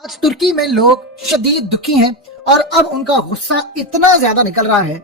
आज तुर्की में लोग शदीद दुखी हैं और अब उनका गुस्सा इतना ज्यादा निकल रहा है।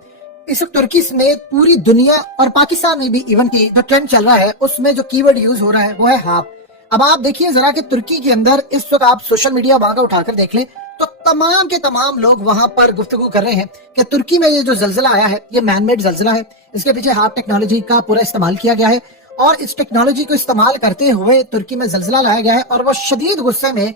इस वक्त तुर्की समेत पूरी दुनिया और पाकिस्तान में भी इवन की जो ट्रेंड चल रहा है उसमें जो कीवर्ड यूज हो रहा है वो है हाप। अब आप देखिए जरा कि तुर्की के अंदर इस वक्त आप सोशल मीडिया वहां का उठाकर देख लें तो तमाम के तमाम लोग वहां पर गुफ्तगू कर रहे हैं कि तुर्की में ये जो जलजिला आया है ये मैनमेड जलजिला है। इसके पीछे हाप टेक्नोलॉजी का पूरा इस्तेमाल किया गया है और इस टेक्नोलॉजी को इस्तेमाल करते हुए तुर्की में जलजिला लाया गया है और वो शदीद गुस्से में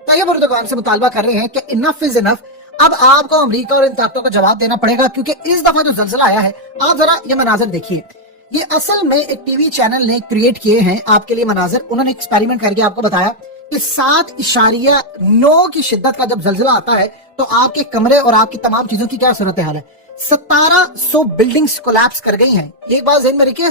तैयब एर्दोगान से मुतालबा कर रहे हैं कि इनफ इज इनफ, अब आपको अमेरिका और इन ताकतों का जवाब देना पड़ेगा क्योंकि इस दफा जो जलजिला आया है। आप जरा ये मनाजर देखिए, ये असल में एक टीवी चैनल ने क्रिएट किए हैं आपके लिए मनाजर। उन्होंने एक्सपेरिमेंट करके आपको बताया कि 7.9 की शिद्दत का जब जलजिला आता है तो आपके कमरे और आपकी तमाम चीजों की क्या सूरत हाल है। 1700 बिल्डिंग्स कोलैप्स कर गई हैं। एक बात ज़हन में रखिए,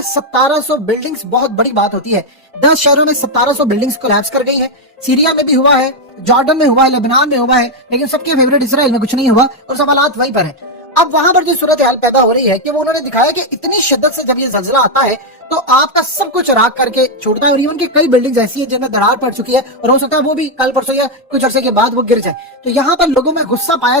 1700 बिल्डिंग्स बहुत बड़ी बात होती है। 10 शहरों में 1700 बिल्डिंग्स कोलैप्स कर गई हैं। सीरिया में भी हुआ है, जॉर्डन में हुआ है, लेबनान में हुआ है, लेकिन सबके फेवरेट इसराइल में कुछ नहीं हुआ और सवालात वहीं पर है। अब वहां पर जो सूरत हाल पैदा हो रही है कि वो उन्होंने दिखाया कि इतनी शिद्दत से जब ये जलजिला आता है तो आपका सब कुछ राख करके छोड़ता है और इवन की कई बिल्डिंग्स ऐसी है जिनमें दरार पड़ चुकी है और हो सकता है वो भी कल परसों या कुछ अरसे के बाद वो गिर जाए। तो यहाँ पर लोगों में गुस्सा पाया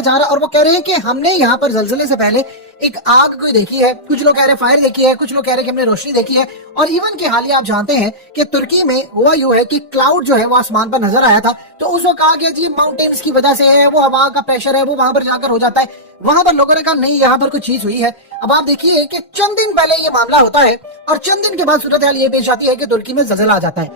जा रहा है और वो कह रहे हैं कि हमने यहाँ पर जलजिले से पहले एक आग कोई देखी है, कुछ लोग कह रहे हैं फायर देखी है, कुछ लोग कह रहे हैं कि हमने रोशनी देखी है। और इवन के हाल आप जानते हैं कि तुर्की में हुआ यूं है कि क्लाउड जो है वो आसमान पर नजर आया था तो उसको कहा गया जी माउंटेन्स की वजह से है, वो हवा का प्रेशर है, वो वहां पर जाकर हो जाता है। वहां पर लोगों ने कहा नहीं, यहाँ पर कुछ चीज हुई है। अब आप देखिए कि चंद दिन पहले ये मामला होता है और चंद दिन के बाद सूरत हाल ये पेश आती है कि तुर्की में जलजिला आ जाता है।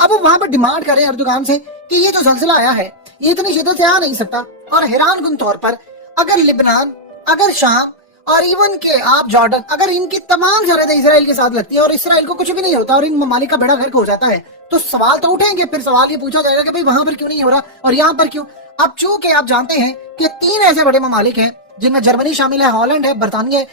अब वो वहां पर डिमांड कर रहे हैं एर्दोगान से कि ये जो जलजिला आया है ये इतनी शिद्दत से आ नहीं सकता। और हैरान कुन तौर पर अगर लिबनान, अगर शाम और इवन के आप जॉर्डन, अगर इनकी तमाम सरहदें इसराइल के साथ लगती है और इसराइल को कुछ भी नहीं होता और इन ममालिक का बेड़ा गर्क हो जाता है तो सवाल तो उठेंगे। फिर सवाल ये पूछा जाएगा कि भाई वहां पर क्यों नहीं हो रहा और यहाँ पर क्यों। अब चूंकि आप जानते हैं कि 3 ऐसे बड़े ममालिक हैं जिनमें जर्मनी शामिल है, हॉलैंड है, बर्तानिया है,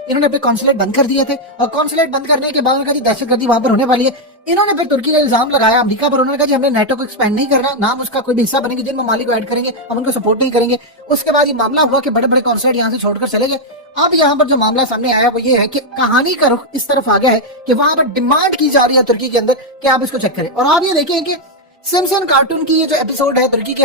इन्होंने अपने कॉन्सुलेट बंद कर दिए थे और कॉन्सुलेट बंद करने के बाद उन्होंने कहा दहशतगर्दी वहां पर होने वाली है। इन्होंने फिर तुर्की का इल्जाम लगाया अमेरिका पर। उन्होंने कहा जी हमने नेटो को एक्सपेंड नहीं करना, नाम उसका कोई भी हिस्सा बनेंगे, जिन ममालिक को ऐड करेंगे हम उनको सपोर्ट नहीं करेंगे। उसके बाद ये मामला हुआ कि बड़े बड़े कॉन्सुलेट यहाँ से छोड़कर चले गए। अब यहाँ पर जो मामला सामने आया वो ये है कि कहानी का रुख इस तरफ आ गया है कि वहां पर डिमांड की जा रही है तुर्की के अंदर कि आप इसको चेक करें। और आप ये देखें कि सिम्पसन कार्टून की ये जो एपिसोड है तुर्की के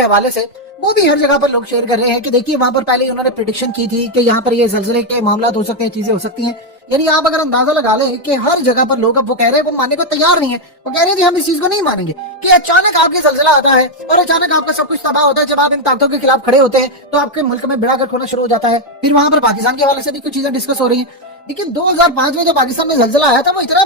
हवाले से वो भी हर जगह पर लोग शेयर कर रहे हैं कि देखिए वहां पर पहले उन्होंने प्रेडिक्शन की थी कि यहाँ पर ये जलजिले के मामला हो सकते हैं, चीजें हो सकती हैं। यानी आप अगर अंदाजा लगा लें कि हर जगह पर लोग अब वो कह रहे हैं, वो मानने को तैयार नहीं है। वो कह रहे हैं जी हम इस चीज को नहीं मानेंगे कि अचानक आपके जलजिला आता है और अचानक आपका सब कुछ तबाह होता है। जब आप इन ताकतों के खिलाफ खड़े होते हैं तो आपके मुल्क में बेड़ा गर्क होना शुरू हो जाता है। फिर वहां पर पाकिस्तान के हवाले से भी कुछ चीजें डिस्कस हो रही है। लेकिन 2005 में जब पाकिस्तान में जलजिला आया था वो इतना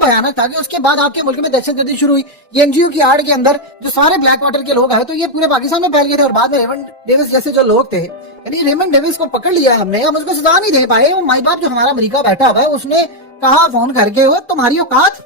भयानक था कि उसके बाद आपके मुल्क में दहशतगर्दी शुरू हुई। ये एनजीओ की आड़ के अंदर जो सारे ब्लैक वाटर के लोग आए तो ये पूरे पाकिस्तान में फैल गए थे और बाद में रेमंड डेविस जैसे जो लोग थे, यानी रेमंड डेविस को पकड़ लिया हमने, हम उसको सजा नहीं दे पाए। वो माई बाप जो हमारा अमेरिका बैठा हुआ है उसने कहा फोन करके वो तुम्हारी औकात,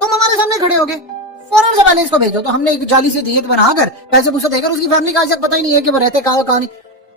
तुम हमारे सामने खड़े हो गए, फौरन से पहले इसको भेजो। तो हमने एक जाली से दियत बनाकर पैसे पूसे देकर, उसकी फैमिली का आज तक पता ही नहीं है कि वो रहते कहाँ नहीं।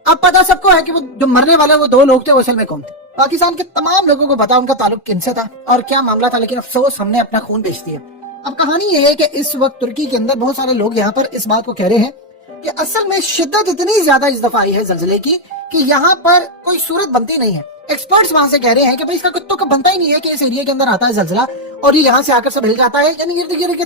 अब पता सबको है कि वो जो मरने वाले वो 2 लोग थे वो असल में कौन थे। पाकिस्तान के तमाम लोगों को पता उनका ताल्लुक किनसे था और क्या मामला था, लेकिन अफसोस हमने अपना खून बेच दिया। अब कहानी ये है कि इस वक्त तुर्की के अंदर बहुत सारे लोग यहाँ पर इस बात को कह रहे हैं कि असल में शिद्दत इतनी ज्यादा इस दफा आई है जलजिले की कि यहाँ पर कोई सूरत बनती नहीं है। एक्सपर्ट्स वहां से कह रहे हैं कि भाई इसका कोई तुक बनता ही नहीं है कि इस एरिया के अंदर आता है जलजिला और ये यहाँ से आकर सब हिल जाता है, यानी इर्द गिर्द के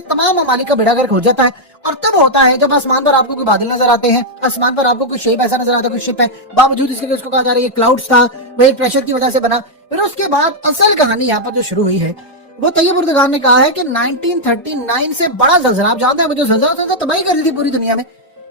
तमाम ममालिक का बेड़ा गर्क हो जाता है। और तब होता है जब आसमान पर आपको कोई बादल नजर आते हैं, आसमान पर आपको कोई शेप ऐसा नजर आता है, कोई शिप है, बावजूद इसके उसको कहा जा रहा है क्लाउड्स था, वही प्रेशर की वजह से बना। फिर उसके बाद असल कहानी यहाँ पर जो शुरू हुई है वो तैयब एर्दोगान ने कहा है कि 1939 से बड़ा जलजिला, आप जानते हैं वो जो जलजिला होता था तबाही कर दी थी पूरी दुनिया में।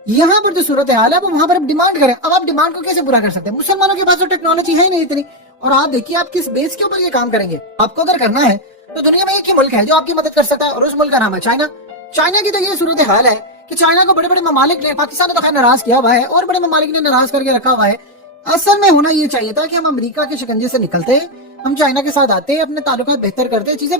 यहाँ पर जो सूरत हाल है वो वहां पर डिमांड करें। अब आप डिमांड को कैसे पूरा कर सकते हैं? मुसलमानों के पास तो टेक्नोलॉजी है ही नहीं इतनी। और आप देखिए आप किस बेस के ऊपर ये काम करेंगे। आपको अगर करना है तो दुनिया में एक ही मुल्क है जो आपकी मदद कर सकता है और उस मुल्क का नाम है चाइना। चाइना की तो ये सूरत हाल है कि चाइना को बड़े बड़े ममालिक ने, पाकिस्तान ने तो खैर नाराज किया हुआ है और बड़े ममालिक ने नाराज करके रखा हुआ है। असल में होना ये चाहिए था कि हम अमेरिका के शिकंजे से निकलते हैं, हम चाइना के साथ आते हैं, अपने ताल्लुकात बेहतर करते हैं, चीजें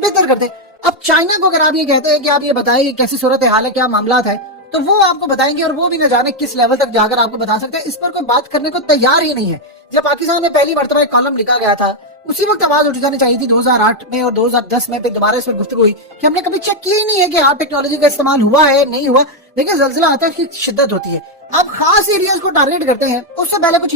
बेहतर करते हैं। अब चाइना को अगर आप ये कहते हैं कि आप ये बताइए कैसी सूरत हाल है, क्या मामला है, तो वो आपको बताएंगे और वो भी न जाने किस लेवल तक जाकर आपको बता सकते हैं। इस पर कोई बात करने को तैयार ही नहीं है। जब पाकिस्तान में पहली मर्तबा एक कॉलम लिखा गया था उसी वक्त आवाज उठ जानी चाहिए थी 2008 में और 2010 में फिर दोबारा इस पर गुफ्तगू हुई कि हमने कभी चेक किया ही नहीं है कि आप टेक्नोलॉजी का इस्तेमाल हुआ है नहीं हुआ। देखिए जलजिला आता है, इसकी शिद्दत होती है, आप खास एरियाज को टारगेट करते हैं, उससे पहले कुछ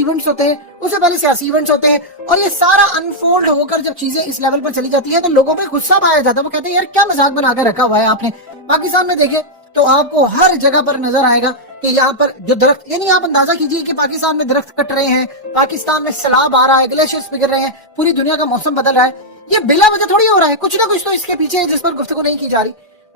इवेंट्स होते हैं, उससे पहले सियासी इवेंट्स होते हैं और ये सारा अनफोल्ड होकर जब चीजें इस लेवल पर चली जाती है तो लोगों पे गुस्सा पाया जाता है। वो कहते हैं यार क्या मजाक बनाकर रखा हुआ है आपने। पाकिस्तान में देखे तो आपको हर जगह पर नजर आएगा کہ यहाँ पर जो दरख्त, यानी आप अंदाजा कीजिए कि पाकिस्तान में दरख्त कट रहे हैं, पाकिस्तान में सैलाब आ रहा है, ग्लेशियर्स पिघल रहे हैं, पूरी दुनिया का मौसम बदल रहा है, ये बिला वजह थोड़ी हो रहा है, कुछ ना कुछ तो इसके पीछे है जिस पर गुफ्तगू नहीं की जा रही।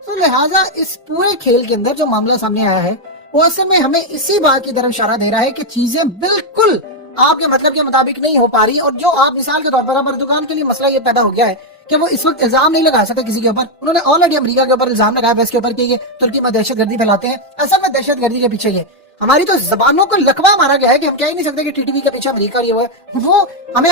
तो लिहाजा इस पूरे खेल के अंदर जो मामला सामने आया है वो असल में हमें इसी बात की तरफ इशारा दे रहा है कि चीजें बिल्कुल आपके मतलब के मुताबिक नहीं हो पा रही। और जो आप मिसाल के तौर पर अर्दोगान के लिए मसला ये पैदा हो गया है कि वो इस वक्त इल्जाम नहीं लगा सकते किसी के ऊपर। उन्होंने ऑलरेडी अमेरिका के ऊपर इल्जाम लगाया वेस्ट के ऊपर कि ये तुर्की में दहशतगर्दी फैलाते हैं। असल में दहशतगर्दी के पीछे ये हमारी तो जबानों को लकवा मारा गया है कि हम कह ही नहीं सकते कि टीटीपी के पीछे अमेरिका ये वो हमें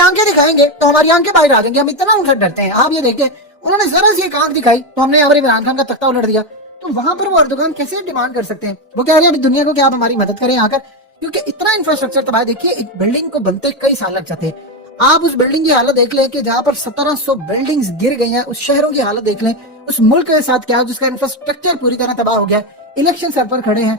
आंखें दिखाएंगे तो हमारी आंखें बाहर आ जाएंगी, हम इतना उनसे डरते हैं। आप ये देखें, उन्होंने जरा सी एक आंख दिखाई तो हमने यहाँ पर इमरान खान का तख्ता उलट दिया। तो वहां पर वो अर्दोगान कैसे डिमांड कर सकते हैं? वो कह रहे हैं अभी दुनिया को कि आप हमारी मदद करें आकर, क्योंकि इतना इंफ्रास्ट्रक्चर तबाह। देखिए एक बिल्डिंग को बनते कई साल लग जाते हैं। आप उस बिल्डिंग की हालत देख लें कि जहां पर 1700 बिल्डिंग्स गिर गई हैं, उस शहरों की हालत देख लें, उस मुल्क के साथ क्या जिसका इंफ्रास्ट्रक्चर पूरी तरह तबाह हो गया है। इलेक्शन सर पर खड़े हैं,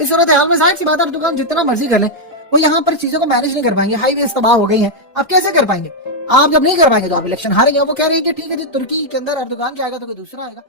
इस सूरत हाल में जाहिर सी बात है अर्दोगान जितना मर्जी कर ले वो यहाँ पर चीजों को मैनेज नहीं कर पाएंगे। हाईवेज तबाह हो गई हैं, आप कैसे कर पाएंगे? आप जब नहीं कर पाएंगे तो आप इलेक्शन हारेंगे। वो कह रहे हैं कि ठीक है जी तुर्की के अंदर अर्दोगान जाएगा तो कोई दूसरा आएगा।